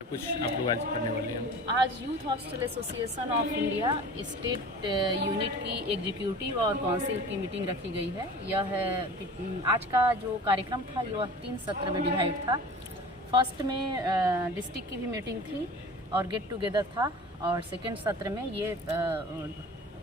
कुछ आप लोग आज करने वाले हैं? आज youth hostel association of India state unit की एग्जीक्यूटिव और काउंसिल की मीटिंग रखी गई है। यह आज का जो कार्यक्रम था यह 3 सत्र में डिवाइड था। फर्स्ट में डिस्ट्रिक्ट की भी मीटिंग थी और गेट टुगेदर था, और सेकेंड सत्र में ये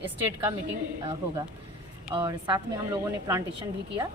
स्टेट का मीटिंग होगा। और साथ में हम लोगों ने प्लांटेशन भी किया,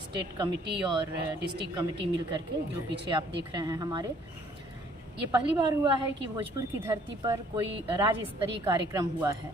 स्टेट कमेटी और डिस्ट्रिक्ट कमेटी मिल करके, जो पीछे आप देख रहे हैं हमारे। ये पहली बार हुआ है कि भोजपुर की धरती पर कोई राज्य स्तरीय कार्यक्रम हुआ है।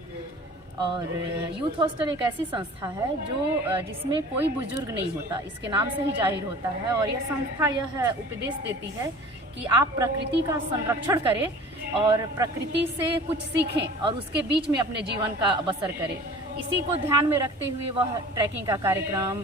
और यूथ हॉस्टल एक ऐसी संस्था है जो जिसमें कोई बुजुर्ग नहीं होता, इसके नाम से ही जाहिर होता है। और यह संस्था यह उपदेश देती है कि आप प्रकृति का संरक्षण करें और प्रकृति से कुछ सीखें और उसके बीच में अपने जीवन का बसर करें। इसी को ध्यान में रखते हुए वह ट्रैकिंग का कार्यक्रम,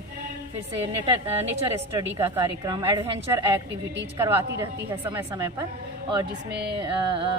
फिर से नेचर स्टडी का कार्यक्रम, एडवेंचर एक्टिविटीज करवाती रहती है समय समय पर, और जिसमें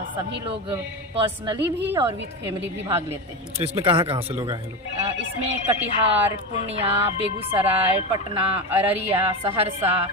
सभी लोग पर्सनली भी और विथ फैमिली भी भाग लेते हैं। तो इसमें कहाँ कहाँ से लोग आए हैं लोग? इसमें कटिहार, पूर्णिया, बेगूसराय, पटना, अररिया, सहरसा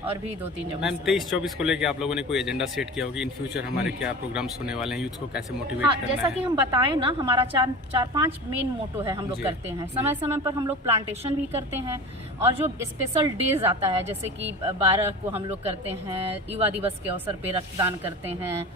और भी 2-3 जगह। मैम 23-24 को लेके आप लोगों ने कोई एजेंडा सेट किया होगी, इन फ्यूचर हमारे क्या प्रोग्राम्स होने वाले हैं, यूथ को कैसे मोटिवेट करना है? जैसा कि हम बताएं ना, हमारा 4-5 मेन मोटो है हम लोग करते हैं। समय समय पर हम लोग प्लांटेशन भी करते हैं, और जो स्पेशल डेज आता है जैसे कि 12 को हम लोग करते हैं, युवा दिवस के अवसर पे रक्तदान करते हैं।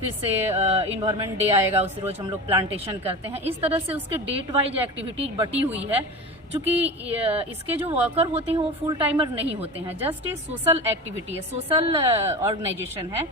फिर से इन्वायरमेंट डे आएगा, उस रोज हम लोग प्लांटेशन करते हैं। इस तरह से उसके डेट वाइज एक्टिविटीज बटी हुई है। चूँकि इसके जो वर्कर होते हैं वो फुल टाइमर नहीं होते हैं, जस्ट ये सोशल एक्टिविटी है, सोशल ऑर्गेनाइजेशन है।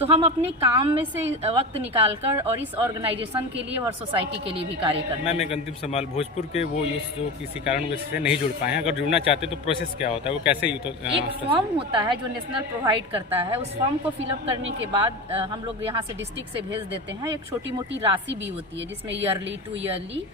तो हम अपने काम में से वक्त निकालकर और इस ऑर्गेनाइजेशन के लिए और सोसाइटी के लिए भी कार्य करते हैं। मैम एक अंतिम सवाल, भोजपुर के वो यूथ जो किसी कारणवश से नहीं जुड़ पाए हैं, अगर जुड़ना चाहते तो प्रोसेस क्या होता है, वो कैसे यूथ? एक फॉर्म होता है जो नेशनल प्रोवाइड करता है। उस फॉर्म को फिलअप करने के बाद हम लोग यहाँ से डिस्ट्रिक्ट से भेज देते हैं। एक छोटी मोटी राशि भी होती है जिसमें ईयरली, 2 ईयरली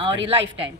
और ये लाइफ टाइम।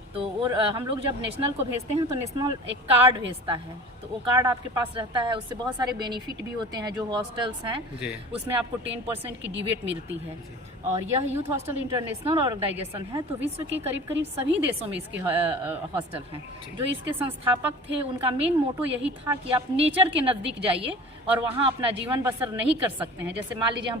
तो और हम लोग जब नेशनल को भेजते हैं तो नेशनल एक कार्ड भेजता है, तो वो कार्ड आपके पास रहता है। उससे बहुत सारे बेनिफिट भी होते हैं। जो हॉस्टल्स हैं उसमें आपको 10% की डिबेट मिलती है। और यह यूथ हॉस्टल इंटरनेशनल ऑर्गेनाइजेशन है, तो विश्व के करीब करीब सभी देशों में इसके हॉस्टल हैं। जो इसके संस्थापक थे उनका मेन मोटो यही था कि आप नेचर के नज़दीक जाइए और वहाँ अपना जीवन बसर नहीं कर सकते हैं। जैसे मान लीजिए हम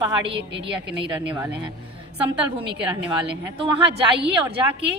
पहाड़ी एरिया के नहीं रहने वाले हैं, समतल भूमि के रहने वाले हैं, तो वहाँ जाइए और जाके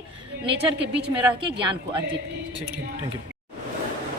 नेचर के बीच में रह के ज्ञान को अर्जित कीजिए। ठीक है, थैंक यू।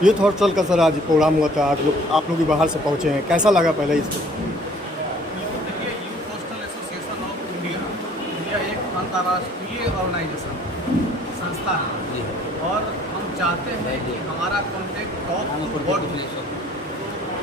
यूथ हॉस्टल का सर आज प्रोग्राम हुआ था, आप लोग भी बाहर से पहुँचे हैं, कैसा लगा पहले इसको? देखिए, youth hostel association of India एक अंतर्राष्ट्रीय ऑर्गेनाइजेशन संस्था है, और हम चाहते हैं कि हमारा contact top to bottom.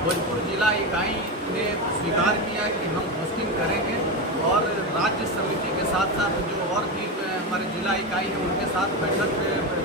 Bhojpur जिला इकाई ने स्वीकार किया कि हम होस्टिंग करेंगे, और राज्य समिति के साथ साथ जो और भी हमारे जिला इकाई है उनके साथ बैठक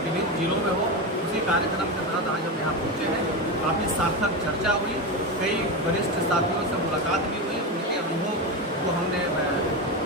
विभिन्न जिलों में हो। उसी कार्यक्रम के तहत आज हम यहाँ पहुँचे हैं। काफ़ी सार्थक चर्चा हुई, कई वरिष्ठ साथियों से मुलाकात भी हुई, उनके अनुभव को हमने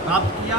प्राप्त किया,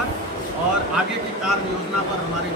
और आगे की कार्य योजना पर हमारी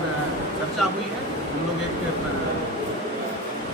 चर्चा हुई है। हम लोग एक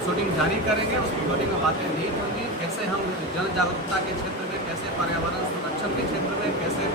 शूटिंग जारी करेंगे, उस शूटिंग में बातें नहीं होंगी, कैसे हम जन जागरूकता के क्षेत्र में, कैसे पर्यावरण संरक्षण के क्षेत्र में, कैसे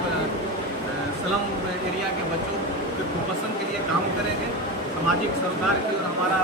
स्लम एरिया के बच्चों के कुपोषण के लिए काम करेंगे, सामाजिक सरोकार की ओर हमारा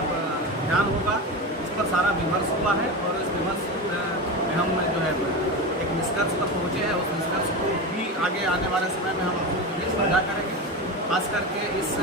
ध्यान होगा। इस पर सारा विमर्श हुआ है, और इस विमर्श में हम जो है एक निष्कर्ष पर पहुँचे हैं। उस निष्कर्ष को भी आगे आने वाले समय में हम आप लोगों के लिए साझा करेंगे। खास करके इस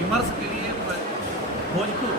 विमर्श के लिए भोजपुर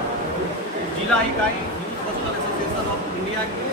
जिला इकाई youth hostel association of India की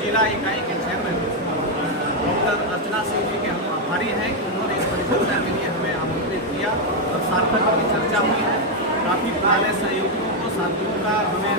जिला इकाई के चेयरमैन डॉक्टर अर्चना सिंह जी के हम आभारी हैं कि उन्होंने इस परिचर्चा के लिए हमें आमंत्रित किया, और सार्थक की चर्चा हुई है। काफ़ी पुराने सहयोगियों को, साथियों का हमें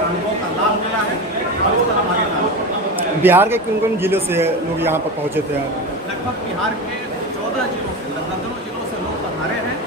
अनुभव का लाभ मिला है, और उसका हम आगे लाभ। बिहार के किन किन जिलों से लोग यहाँ पर पहुँचे थे? लगभग बिहार के 14 जिलों से, लगभग 2 जिलों से लोग पधारे हैं,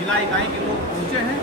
जिला इकाई के लोग पहुँचे हैं।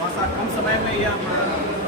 थोड़ा कम समय में यह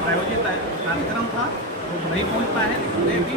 आयोजित कार्यक्रम था, तो नहीं पहुँच पाए हैं, लेकिन उन्हें भी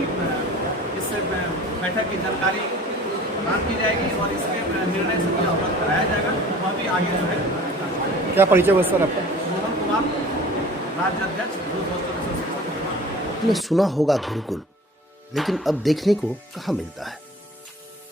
इस बैठक की जानकारी प्रदान की जाएगी, और इसके निर्णय से भी अवगत कराया जाएगा। वह भी आगे जो है। क्या परिचय हुआ सर आपका? मोहन कुमार, राज्य अध्यक्ष यूथ हॉस्टल एसोसिएशन। आपने सुना होगा गुरुकुल, लेकिन अब देखने को कहाँ मिलता है।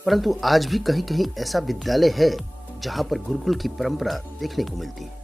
परंतु आज भी कहीं कहीं ऐसा विद्यालय है जहाँ पर गुरुकुल की परंपरा देखने को मिलती है,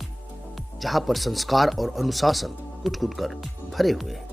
जहाँ पर संस्कार और अनुशासन कुट कुट कर भरे हुए हैं।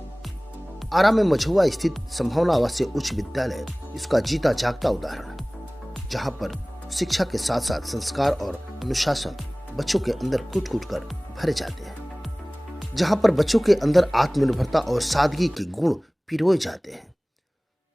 आरा में मझौआ स्थित संभावना आवासीय उच्च विद्यालय इसका जीता जागता उदाहरण है, जहां पर शिक्षा के साथ साथ संस्कार और अनुशासन बच्चों के अंदर कूट कूट कर भरे जाते हैं, जहां पर बच्चों के अंदर आत्मनिर्भरता और सादगी के गुण पिरोए जाते हैं।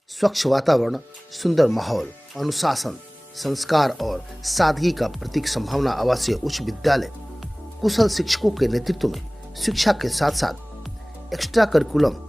स्वच्छ वातावरण, सुंदर माहौल, अनुशासन, संस्कार और सादगी का प्रतीक संभावना आवासीय उच्च विद्यालय कुशल शिक्षकों के नेतृत्व में शिक्षा के साथ साथ extra curriculum,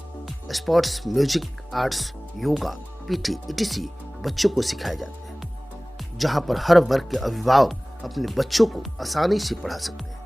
sports, music, arts, yoga, PT, etc. बच्चों को सिखाए जाते हैं, जहां पर हर वर्ग के अभिभावक अपने बच्चों को आसानी से पढ़ा सकते हैं।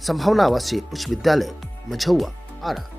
संभावना आवासीय उच्च विद्यालय, मझौआ, आरा।